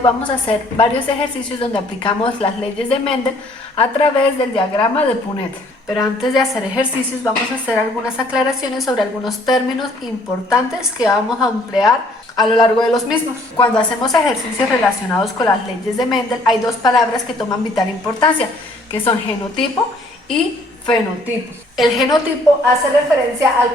video vamos a hacer varios ejercicios donde aplicamos las leyes de Mendel a través del diagrama de Punnett. Pero antes de hacer ejercicios vamos a hacer algunas aclaraciones sobre algunos términos importantes que vamos a emplear a lo largo de los mismos. Cuando hacemos ejercicios relacionados con las leyes de Mendel hay dos palabras que toman vital importancia, que son genotipo y fenotipo. El genotipo hace referencia al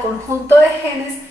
conjunto de genes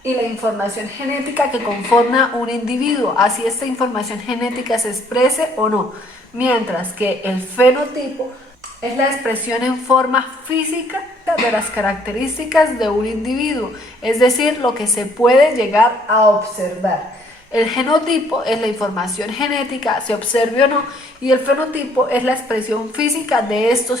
y la información genética que conforma un individuo, así esta información genética se exprese o no, mientras que el fenotipo es la expresión en forma física de las características de un individuo, es decir, lo que se puede llegar a observar. El genotipo es la información genética, se observe o no, y el fenotipo es la expresión física de estos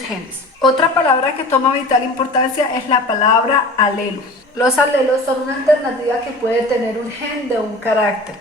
genes. Otra palabra que toma vital importancia es la palabra alelo. Los alelos son una alternativa que puede tener un gen de un carácter.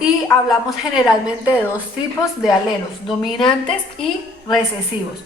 Y hablamos generalmente de dos tipos de alelos, dominantes y recesivos.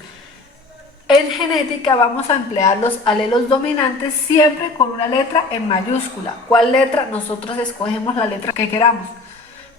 En genética vamos a emplear los alelos dominantes siempre con una letra en mayúscula. ¿Cuál letra? Nosotros escogemos la letra que queramos.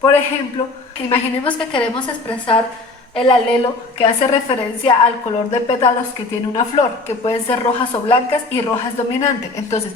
Por ejemplo, imaginemos que queremos expresar el alelo que hace referencia al color de pétalos que tiene una flor, que pueden ser rojas o blancas, y roja es dominante. Entonces,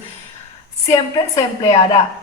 siempre se empleará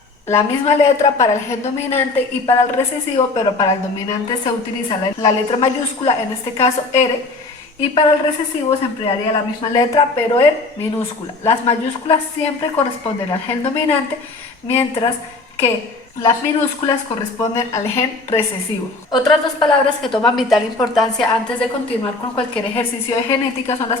la misma letra para el gen dominante y para el recesivo, pero para el dominante se utiliza la letra mayúscula, en este caso R, y para el recesivo se emplearía la misma letra, pero en minúscula. Las mayúsculas siempre corresponden al gen dominante, mientras que las minúsculas corresponden al gen recesivo. Otras dos palabras que toman vital importancia antes de continuar con cualquier ejercicio de genética son las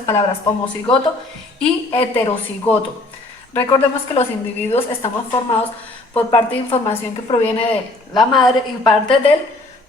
palabras homocigoto y heterocigoto. Recordemos que los individuos estamos formados por parte de información que proviene de la madre y parte del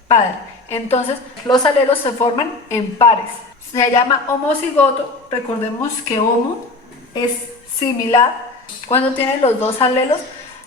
padre. Entonces, los alelos se forman en pares. Se llama homocigoto. Recordemos que homo es similar cuando tiene los dos alelos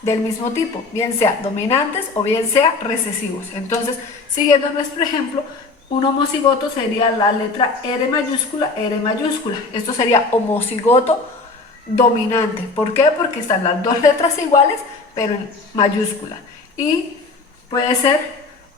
del mismo tipo, bien sea dominantes o bien sea recesivos. Entonces, siguiendo nuestro ejemplo, un homocigoto sería la letra R mayúscula, R mayúscula. Esto sería homocigoto dominante. ¿Por qué? Porque están las dos letras iguales, pero en mayúscula. Y puede ser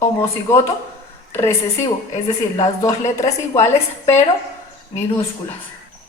homocigoto recesivo, es decir, las dos letras iguales, pero minúsculas.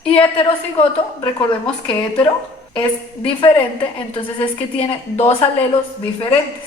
Y heterocigoto, recordemos que hetero es diferente, entonces es que tiene dos alelos diferentes.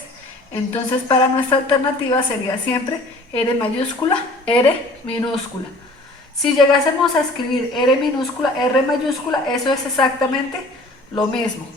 Entonces para nuestra alternativa sería siempre R mayúscula, R minúscula. Si llegásemos a escribir R minúscula, R mayúscula, eso es exactamente lo mismo.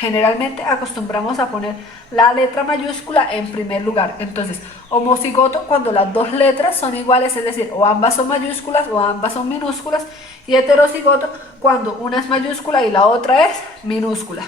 Generalmente acostumbramos a poner la letra mayúscula en primer lugar. Entonces, homocigoto cuando las dos letras son iguales, es decir, o ambas son mayúsculas o ambas son minúsculas. Y heterocigoto cuando una es mayúscula y la otra es minúscula.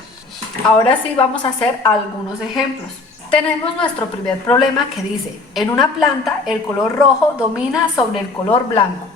Ahora sí vamos a hacer algunos ejemplos. Tenemos nuestro primer problema que dice: en una planta el color rojo domina sobre el color blanco.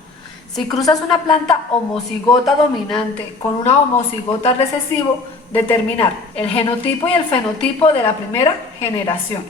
Si cruzas una planta homocigota dominante con una homocigota recesivo, determinar el genotipo y el fenotipo de la primera generación.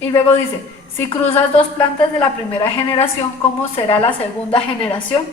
Y luego dice, si cruzas dos plantas de la primera generación, ¿cómo será la segunda generación?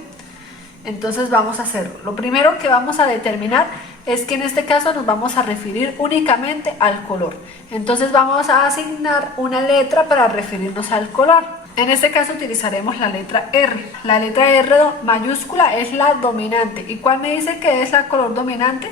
Entonces vamos a hacerlo. Lo primero que vamos a determinar es que en este caso nos vamos a referir únicamente al color. Entonces vamos a asignar una letra para referirnos al color. En este caso utilizaremos la letra R. La letra R mayúscula es la dominante. ¿Y cuál me dice que es la color dominante?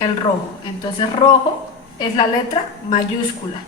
El rojo. Entonces rojo es la letra mayúscula.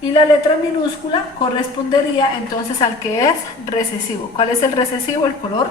Y la letra minúscula correspondería entonces al que es recesivo. ¿Cuál es el recesivo? El color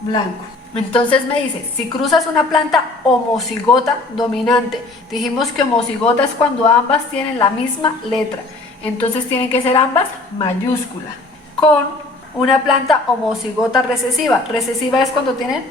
blanco. Entonces me dice, si cruzas una planta homocigota dominante, dijimos que homocigota es cuando ambas tienen la misma letra. Entonces tienen que ser ambas mayúsculas. Con una planta homocigota recesiva. Recesiva es cuando tienen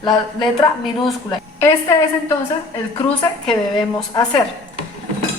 la letra minúscula. Este es entonces el cruce que debemos hacer.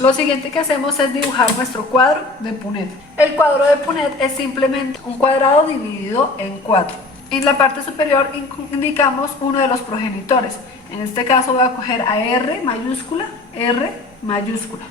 Lo siguiente que hacemos es dibujar nuestro cuadro de Punnett. El cuadro de Punnett es simplemente un cuadrado dividido en 4. En la parte superior indicamos uno de los progenitores. En este caso voy a coger a R mayúscula, R mayúscula.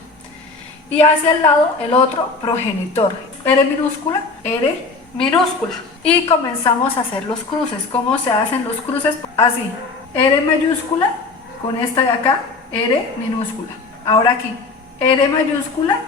Y hacia el lado el otro progenitor, R minúscula, R minúscula. Y comenzamos a hacer los cruces. ¿Cómo se hacen los cruces? Así, R mayúscula con esta de acá, R minúscula. Ahora aquí, R mayúscula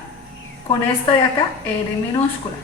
con esta de acá, R minúscula.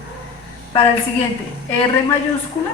Para el siguiente, R mayúscula,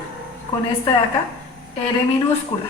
con esta de acá, R minúscula.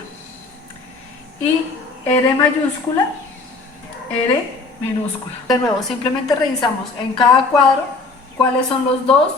Y R mayúscula, R minúscula. De nuevo, simplemente revisamos en cada cuadro cuáles son los dos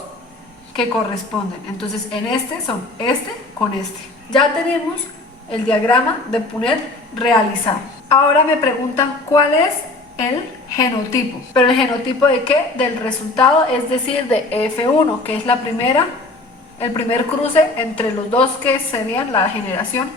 que corresponden. Entonces, en este son este con este. Ya tenemos el diagrama de Punnett realizado. Ahora me preguntan cuál es el genotipo. ¿Pero el genotipo de qué? Del resultado, es decir, de F1, que es el primer cruce entre los dos que serían la generación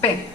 P.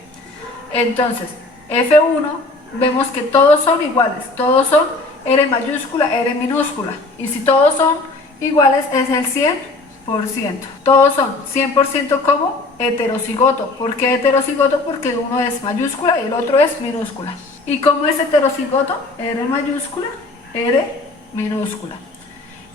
Entonces, F1, vemos que todos son iguales, todos son R mayúscula, R minúscula. Y si todos son iguales, es el 100%. Todos son 100% como heterocigoto. ¿Por qué heterocigoto? Porque uno es mayúscula y el otro es minúscula. ¿Y cómo es heterocigoto? R mayúscula, R minúscula.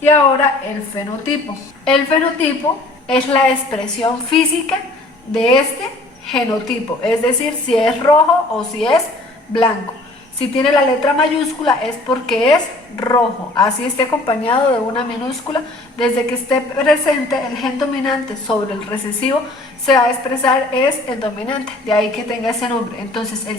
Y ahora el fenotipo. El fenotipo es la expresión física de este genotipo, es decir, si es rojo o si es blanco. Si tiene la letra mayúscula es porque es rojo, así esté acompañado de una minúscula. Desde que esté presente el gen dominante sobre el recesivo, se va a expresar es el dominante, de ahí que tenga ese nombre. Entonces el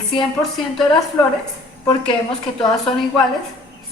100% de las flores, porque vemos que todas son iguales,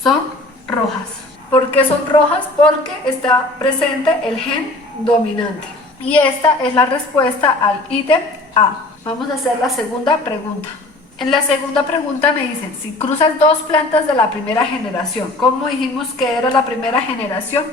son rojas. ¿Por qué son rojas? Porque está presente el gen dominante. Y esta es la respuesta al ítem A. Vamos a hacer la segunda pregunta. En la segunda pregunta me dicen, si cruzas dos plantas de la primera generación, ¿cómo dijimos que era la primera generación?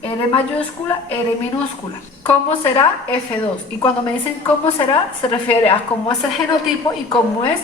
R mayúscula, R minúscula. ¿Cómo será F2? Y cuando me dicen cómo será, se refiere a cómo es el genotipo y cómo es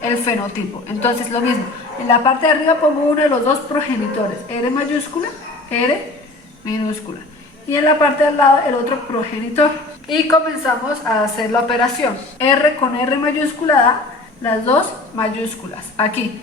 el fenotipo. Entonces lo mismo, en la parte de arriba pongo uno de los dos progenitores, R mayúscula, R minúscula. Y en la parte de al lado el otro progenitor. Y comenzamos a hacer la operación. R con R mayúscula da las dos mayúsculas. Aquí,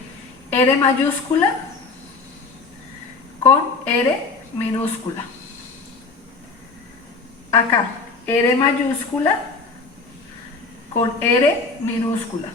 R mayúscula con R minúscula. Acá, R mayúscula con R minúscula.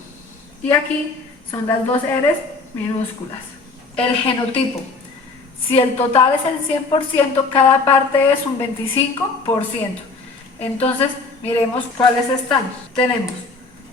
Y aquí son las dos R's minúsculas. El genotipo. Si el total es el 100%, cada parte es un 25%. Entonces, miremos cuáles están. Tenemos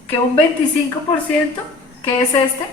que un 25%, que es este,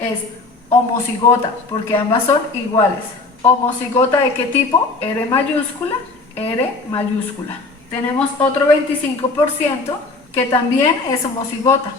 es homocigota, porque ambas son iguales. ¿Homocigota de qué tipo? R mayúscula, R mayúscula. Tenemos otro 25% que también es homocigota,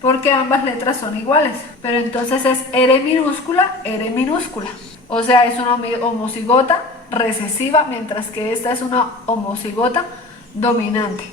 porque ambas letras son iguales, pero entonces es R minúscula, R minúscula. O sea, es una homocigota recesiva, mientras que esta es una homocigota dominante.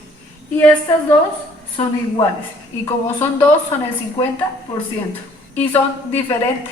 Y estas dos son iguales, y como son dos, son el 50%. Y son diferentes,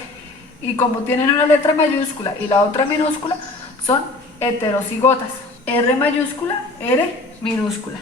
y como tienen una letra mayúscula y la otra minúscula, son heterocigotas. R mayúscula, R minúscula.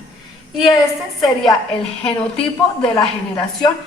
Y este sería el genotipo de la generación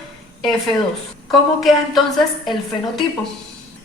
F2. ¿Cómo queda entonces el fenotipo?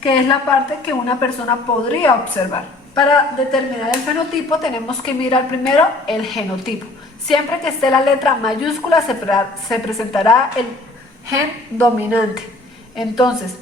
Que es la parte que una persona podría observar. Para determinar el fenotipo tenemos que mirar primero el genotipo. Siempre que esté la letra mayúscula se presentará el gen dominante. Entonces,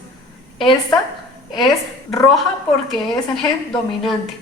esta es roja porque es el gen dominante.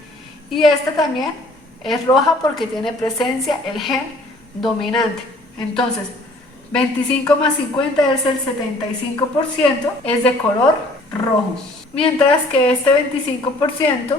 Y esta también es roja porque tiene presencia el gen dominante. Entonces, 25 más 50 es el 75%, es de color rojo. Mientras que este 25%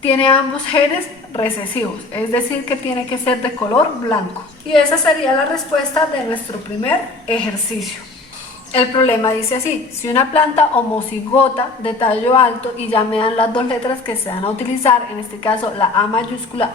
tiene ambos genes recesivos, es decir, que tiene que ser de color blanco. Y esa sería la respuesta de nuestro primer ejercicio. El problema dice así: si una planta homocigota de tallo alto, y ya me dan las dos letras que se van a utilizar, en este caso la A mayúscula,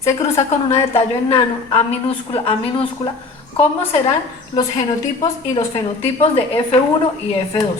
se cruza con una de tallo enano, A minúscula, ¿cómo serán los genotipos y los fenotipos de F1 y F2?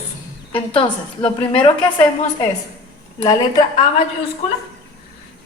Entonces, lo primero que hacemos es, la letra A mayúscula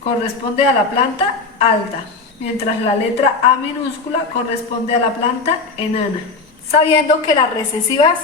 corresponde a la planta alta, mientras la letra A minúscula corresponde a la planta enana. Sabiendo que la recesiva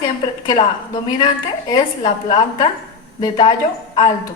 que la dominante es la planta de tallo alto.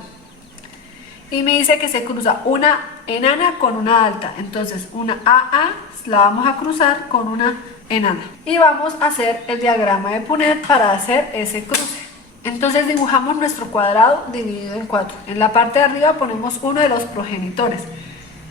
Y me dice que se cruza una enana con una alta. Entonces una AA la vamos a cruzar con una enana. Y vamos a hacer el diagrama de Punnett para hacer ese cruce. Entonces dibujamos nuestro cuadrado dividido en 4. En la parte de arriba ponemos uno de los progenitores.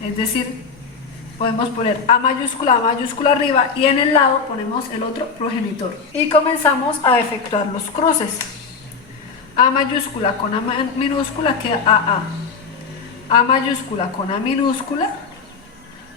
Es decir, podemos poner A mayúscula arriba y en el lado ponemos el otro progenitor. Y comenzamos a efectuar los cruces. A mayúscula con A minúscula queda AA. A mayúscula con A minúscula.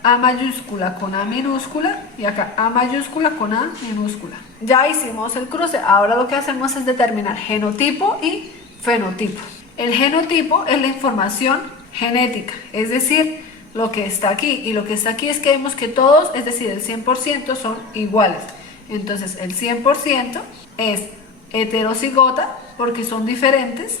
A mayúscula con A minúscula y acá A mayúscula con A minúscula. Ya hicimos el cruce, ahora lo que hacemos es determinar genotipo y fenotipo. El genotipo es la información genética, es decir, lo que está aquí, y lo que está aquí es que vemos que todos, es decir, el 100% son iguales. Entonces el 100% es heterocigota porque son diferentes.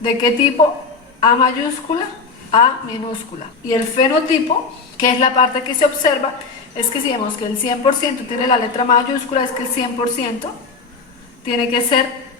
¿De qué tipo? A mayúscula, A minúscula. Y el fenotipo, que es la parte que se observa, es que si vemos que el 100% tiene la letra mayúscula, es que el 100% tiene que ser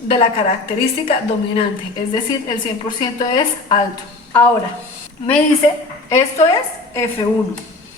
de la característica dominante, es decir, el 100% es alto. Ahora, me dice, esto es F1,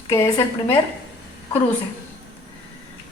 que es el primer cruce.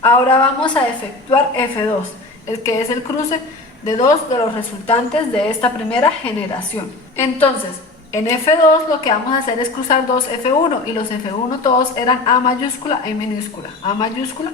Ahora vamos a efectuar F2, el que es el cruce de dos de los resultantes de esta primera generación. Entonces, en F2 lo que vamos a hacer es cruzar dos F1 y los F1 todos eran A mayúscula y minúscula, A mayúscula,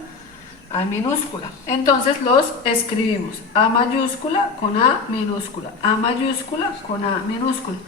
A minúscula. Entonces los escribimos A mayúscula con A minúscula, A mayúscula con A minúscula.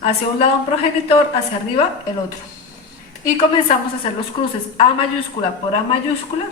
Hacia un lado un progenitor, hacia arriba el otro. Y comenzamos a hacer los cruces A mayúscula por A mayúscula,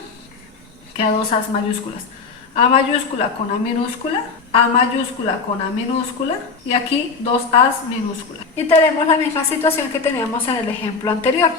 queda dos A mayúsculas. A mayúscula con A minúscula, A mayúscula con A minúscula y aquí dos A minúsculas. Y tenemos la misma situación que teníamos en el ejemplo anterior,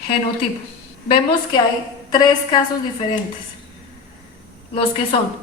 genotipo. Vemos que hay tres casos diferentes, los que son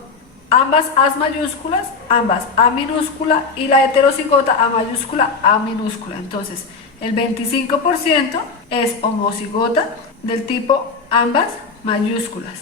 ambas A mayúsculas, ambas A minúscula y la heterocigota A mayúscula, A minúscula. Entonces, el 25% es homocigota del tipo ambas mayúsculas.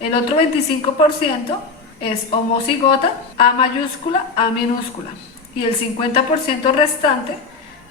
El otro 25% es homocigota A mayúscula, A minúscula. Y el 50% restante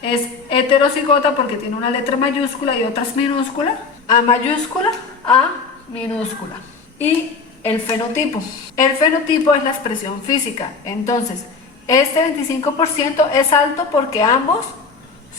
es heterocigota porque tiene una letra mayúscula y otras minúsculas, A mayúscula, A minúscula. Y el fenotipo. El fenotipo es la expresión física. Entonces, este 25% es alto porque ambos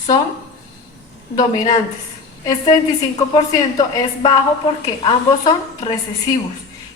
son dominantes. Este 25% es bajo porque ambos son recesivos.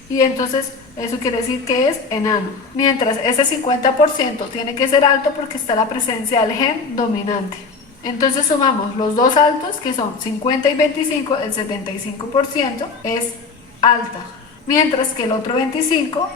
Y entonces eso quiere decir que es enano. Mientras ese 50% tiene que ser alto porque está la presencia del gen dominante. Entonces sumamos los dos altos que son 50 y 25, el 75% es alta. Mientras que el otro 25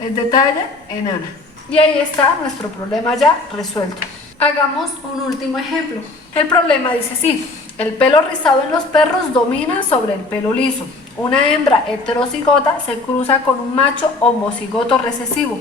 es de talla enana. Y ahí está nuestro problema ya resuelto. Hagamos un último ejemplo. El problema dice así: el pelo rizado en los perros domina sobre el pelo liso. Una hembra heterocigota se cruza con un macho homocigoto recesivo.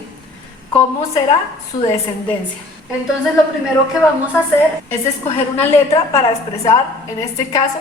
¿Cómo será su descendencia? Entonces lo primero que vamos a hacer es escoger una letra para expresar, en este caso,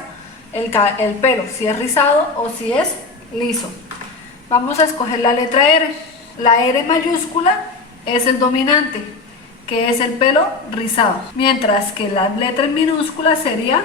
el pelo, si es rizado o si es liso. Vamos a escoger la letra R. La R mayúscula es el dominante, que es el pelo rizado, mientras que la letra en minúscula sería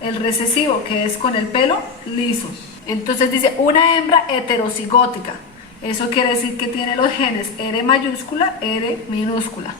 el recesivo, que es con el pelo liso. Entonces dice una hembra heterocigótica. Eso quiere decir que tiene los genes R mayúscula, R minúscula.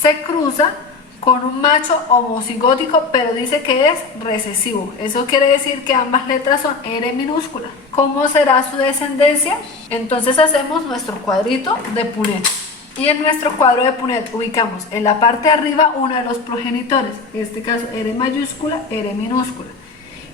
Se cruza con un macho homocigótico, pero dice que es recesivo. Eso quiere decir que ambas letras son R minúscula. ¿Cómo será su descendencia? Entonces hacemos nuestro cuadrito de Punnett. Y en nuestro cuadro de Punnett ubicamos en la parte de arriba uno de los progenitores, en este caso R mayúscula, R minúscula.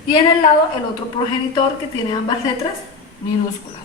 Y en el lado el otro progenitor que tiene ambas letras minúsculas.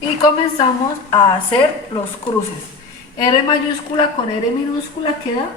Y comenzamos a hacer los cruces. R mayúscula con R minúscula queda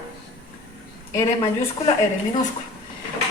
R mayúscula, R minúscula.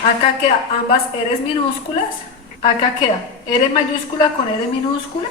Acá queda ambas R's minúsculas. Acá queda R mayúscula con R minúscula.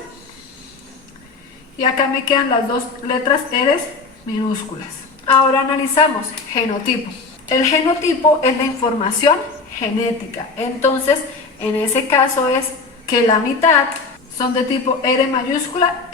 Y acá me quedan las dos letras R's minúsculas. Ahora analizamos genotipo. El genotipo es la información genética. Entonces, en ese caso es que la mitad son de tipo R mayúscula,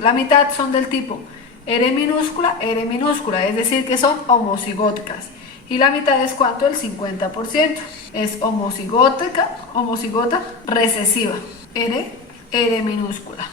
la mitad son del tipo R minúscula, es decir, que son homocigóticas. Y la mitad es ¿cuánto? El 50%. Es homocigota recesiva, R minúscula.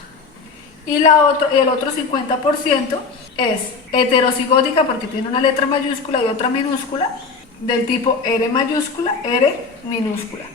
Y el otro 50% es heterocigótica porque tiene una letra mayúscula y otra minúscula, del tipo R mayúscula, R minúscula.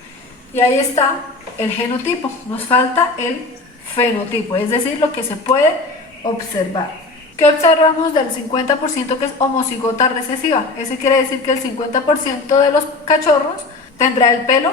Y ahí está el genotipo, nos falta el fenotipo, es decir, lo que se puede observar. ¿Qué observamos del 50% que es homocigota recesiva? Eso quiere decir que el 50% de los cachorros tendrá el pelo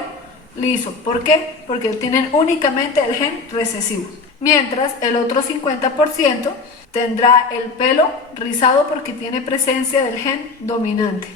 liso. ¿Por qué? Porque tienen únicamente el gen recesivo. Mientras el otro 50% tendrá el pelo rizado porque tiene presencia del gen dominante.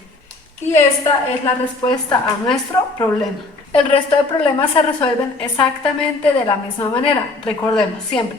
Y esta es la respuesta a nuestro problema. El resto de problemas se resuelven exactamente de la misma manera. Recordemos siempre,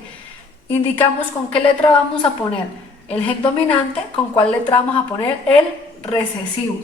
indicamos con qué letra vamos a poner el gen dominante, con cuál letra vamos a poner el recesivo.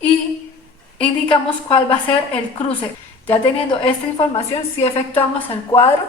Y indicamos cuál va a ser el cruce. Ya teniendo esta información, si efectuamos el cuadro